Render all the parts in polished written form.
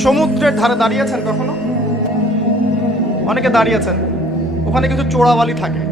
সমুদ্রের ধারে দাঁড়িয়েছেন কখনো? অনেকে দাঁড়িয়েছেন, ওখানে কিছু চোরাবালি থাকে,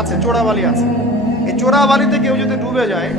আছে চোরাবালি আছে। এই চোরাবালিতে কেউ যদি ডুবে যায়,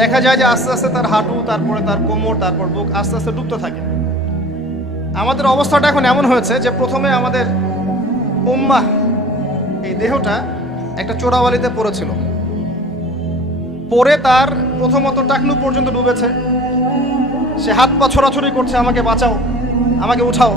দেখা যায় যে আস্তে আস্তে তার হাঁটু, তারপরে তার কোমর, তারপর বুক আস্তে আস্তে ডুবতে থাকে। আমাদের অবস্থাটা এখন এমন হয়েছে যে প্রথমে আমাদের উম্মাহ, এই দেহটা একটা চোরাবালিতে পড়েছিল, পরে তার প্রথমত টাকনু পর্যন্ত ডুবেছে। সে হাত পা ছড়াছড়ি করছে, আমাকে বাঁচাও, আমাকে উঠাও।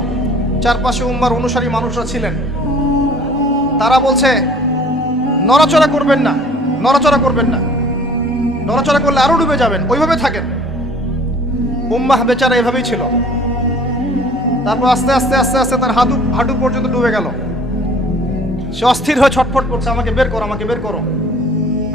চারপাশে উম্মার অনুসারী মানুষরা ছিলেন, তারা বলছে নড়াচড়া করবেন না, নড়াচড়া করবেন না, নড়াচড়া করলে আরো ডুবে যাবেন, ওইভাবে থাকেন। উম্মাহ বেচারা এভাবেই ছিল। তারপর আস্তে আস্তে আস্তে আস্তে তার হাঁটু পর্যন্ত ডুবে গেল। সে অস্থির হয়ে ছটফট করছে, আমাকে বের করো, আমাকে বের করো,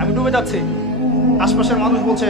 আমি ডুবে যাচ্ছি। আশপাশের মানুষ বলছে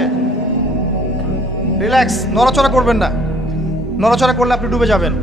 রিল্যাক্স, নড়াচড়া করবেন না, নড়াচড়া করলে আপনি ডুবে যাবেন।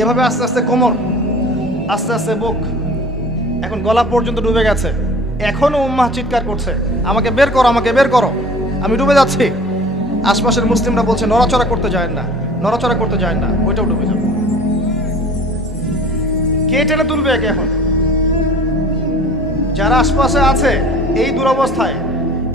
এভাবে আস্তে আস্তে কোমর, আস্তে আস্তে বুক, এখন গলা পর্যন্ত ডুবে গেছে। এখনো উম্মাহ চিৎকার করছে, আমাকে বের করো, আমাকে বের করো, আমি ডুবে যাচ্ছি। আশপাশের মুসলিমরা বলছে নড়াচড়া করতে যায় না, নড়াচড়া করতে যায় না, ওইটাও ডুবে যাবে। কে টেনে তুলবে একে? এখন যারা আশপাশে আছে এই দুরবস্থায়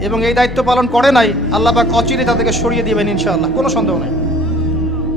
এবং এই দায়িত্ব পালন করে নাই, আল্লাহ পাক অচিরে তাদেরকে সরিয়ে দিবেন ইনশাআল্লাহ, কোনো সন্দেহ নাই।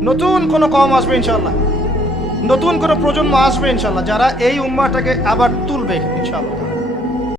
নতুন কোনো কওম আসবে ইনশাআল্লাহ, নতুন কোনো প্রজন্ম আসবে ইনশাআল্লাহ, যারা এই উম্মাহটাকে আবার তুলবে ইনশাআল্লাহ।